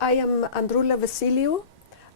I am Androulia Vassiliou.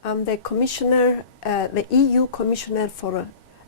I'm the Commissioner, the EU Commissioner for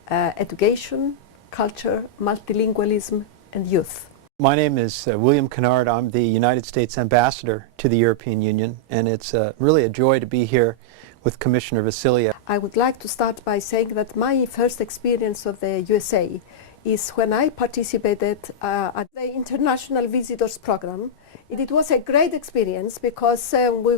Education, Culture, Multilingualism and Youth. My name is William Kennard. I'm the United States Ambassador to the European Union, and it's really a joy to be here with Commissioner Vassiliou. I would like to start by saying that my first experience of the USA is when I participated at the International Visitors Program. It was a great experience because we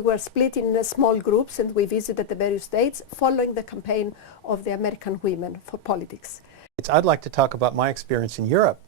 were split in small groups and we visited the various states following the campaign of the American Women for Politics. I'd like to talk about my experience in Europe.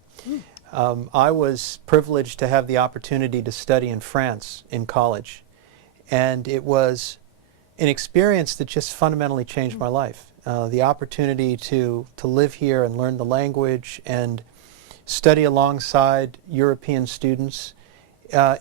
I was privileged to have the opportunity to study in France in college, and it was an experience that just fundamentally changed my life. The opportunity to live here and learn the language and study alongside European students,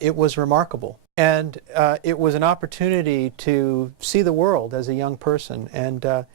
it was remarkable. And it was an opportunity to see the world as a young person. And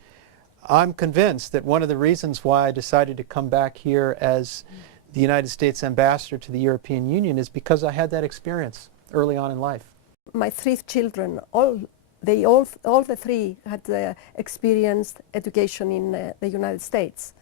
I'm convinced that one of the reasons why I decided to come back here as the United States Ambassador to the European Union is because I had that experience early on in life. My three children, all the three had experienced education in the United States.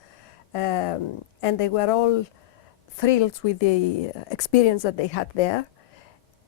And they were all thrilled with the experience that they had there.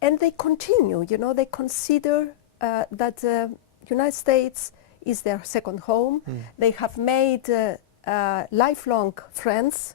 And they continue, you know, they consider that the United States is their second home. They have made lifelong friends.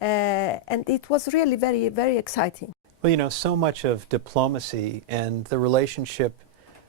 And it was really very, very exciting. Well, you know, so much of diplomacy and the relationship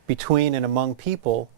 between and among people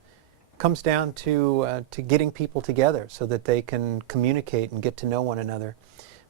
comes down to getting people together so that they can communicate and get to know one another.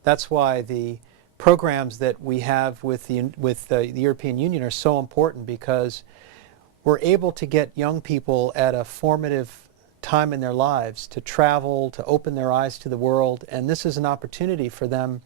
That's why the programs that we have with the European Union are so important, because we're able to get young people at a formative time in their lives to travel, to open their eyes to the world, and this is an opportunity for them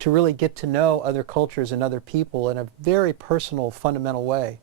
to really get to know other cultures and other people in a very personal, fundamental way.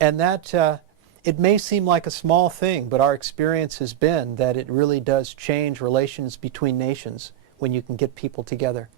And that it may seem like a small thing, but our experience has been that it really does change relations between nations when you can get people together.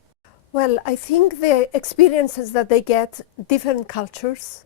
Well, I think the experiences that they get, different cultures,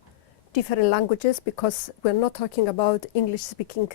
different languages, because we're not talking about English-speaking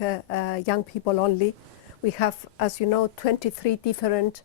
young people only. We have, as you know, 23 different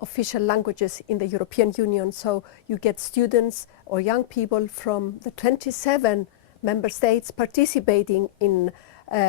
official languages in the European Union, so you get students or young people from the 27 member states participating in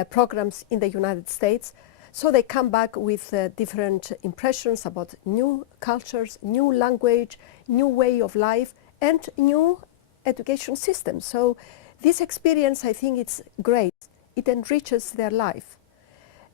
programs in the United States. So they come back with different impressions about new cultures, new language, new way of life, and new education system. So this experience, I think it's great. It enriches their life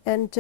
and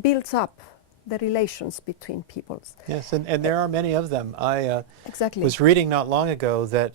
builds up the relations between peoples. Yes, and there are many of them. I exactly. was reading not long ago that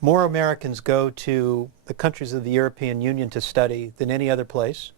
more Americans go to the countries of the European Union to study than any other place.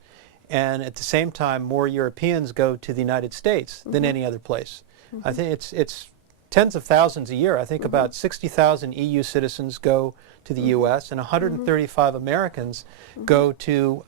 And at the same time, more Europeans go to the United States than any other place. I think it's tens of thousands a year. I think about 60,000 EU citizens go to the US, and 135 Americans go to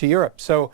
Europe. So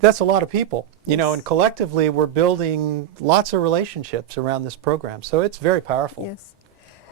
that's a lot of people, you know, and collectively we're building lots of relationships around this program. So it's very powerful. Yes.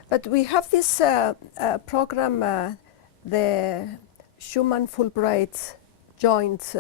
But we have this program, the Schumann-Fulbright joint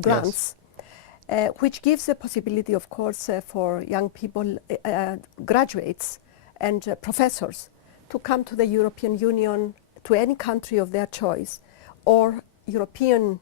grants, which gives the possibility, of course, for young people, graduates and professors, to come to the European Union, to any country of their choice, or European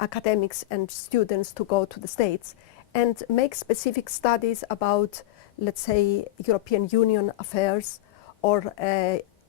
academics and students to go to the States and make specific studies about, let's say, European Union affairs or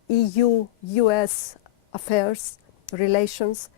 EU-US affairs, relations,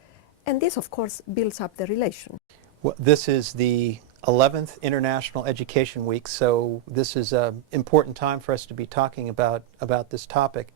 and this, of course, builds up the relation. Well, this is the 11th International Education Week, so this is an important time for us to be talking about this topic.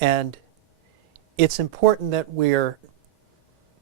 And it's important that we're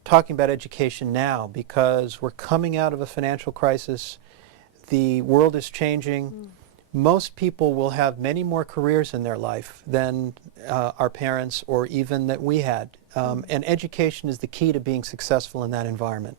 talking about education now because we're coming out of a financial crisis. The world is changing. Most people will have many more careers in their life than our parents or even that we had. And education is the key to being successful in that environment.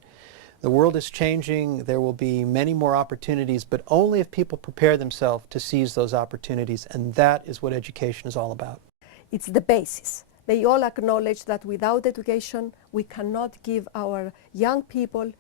The world is changing. There will be many more opportunities, but only if people prepare themselves to seize those opportunities, and that is what education is all about. It's the basis. They all acknowledge that without education, we cannot give our young people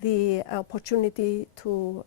the opportunity to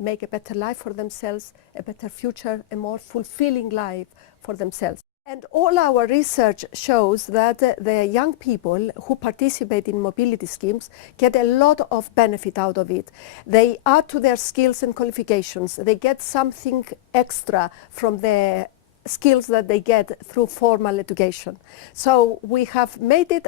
make a better life for themselves, a better future, a more fulfilling life for themselves. And all our research shows that the young people who participate in mobility schemes get a lot of benefit out of it. They add to their skills and qualifications. They get something extra from the skills that they get through formal education. So we have made it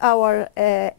our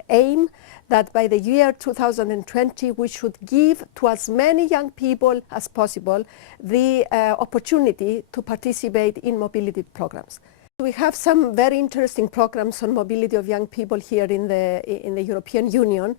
aim that by the year 2020 we should give to as many young people as possible the opportunity to participate in mobility programs. We have some very interesting programs on mobility of young people here in the European Union.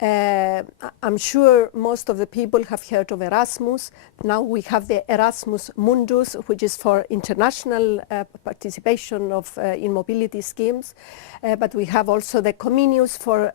I'm sure most of the people have heard of Erasmus. Now we have the Erasmus Mundus, which is for international participation in mobility schemes. But we have also the Comenius for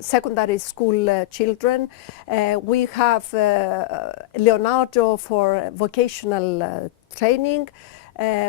secondary school children. We have Leonardo for vocational training.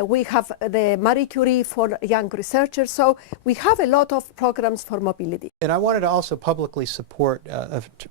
We have the Marie Curie for young researchers, so we have a lot of programs for mobility. And I wanted to also publicly support,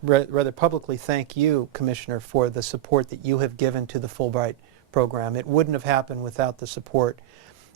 rather publicly thank you, Commissioner, for the support that you have given to the Fulbright program. It wouldn't have happened without the support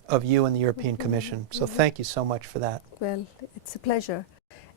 of you and the European Commission, so thank you so much for that. Well, it's a pleasure.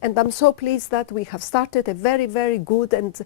And I'm so pleased that we have started a very, very good and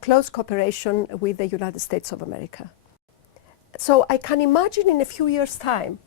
close cooperation with the United States of America. So I can imagine in a few years' time,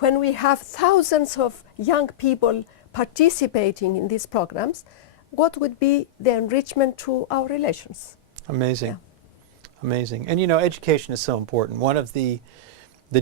when we have thousands of young people participating in these programs, what would be the enrichment to our relations? Amazing. Yeah. Amazing. And you know, education is so important. One of the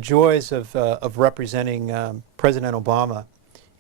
joys of representing President Obama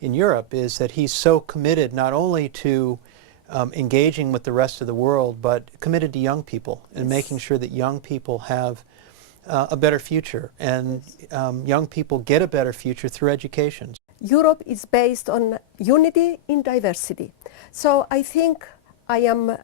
in Europe is that he's so committed not only to engaging with the rest of the world, but committed to young people and making sure that young people have a better future, and young people get a better future through education. Europe is based on unity in diversity. So I think I am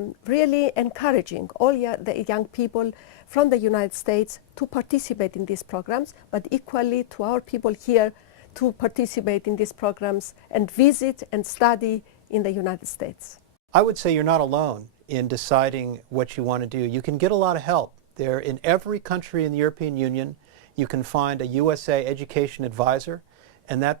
really encouraging all the young people from the United States to participate in these programs, but equally to our people here to participate in these programs and visit and study in the United States. I would say you're not alone in deciding what you want to do. You can get a lot of help. There, in every country in the European Union, you can find a USA education advisor, and that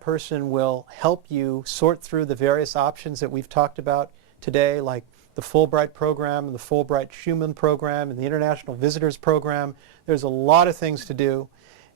person will help you sort through the various options that we've talked about today, like the Fulbright program, and the Fulbright Schumann program, and the International Visitors program. There's a lot of things to do,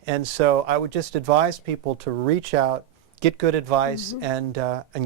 and so I would just advise people to reach out, get good advice, and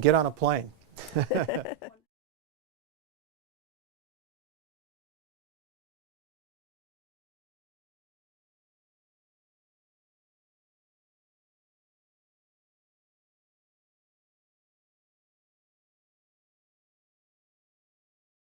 get on a plane.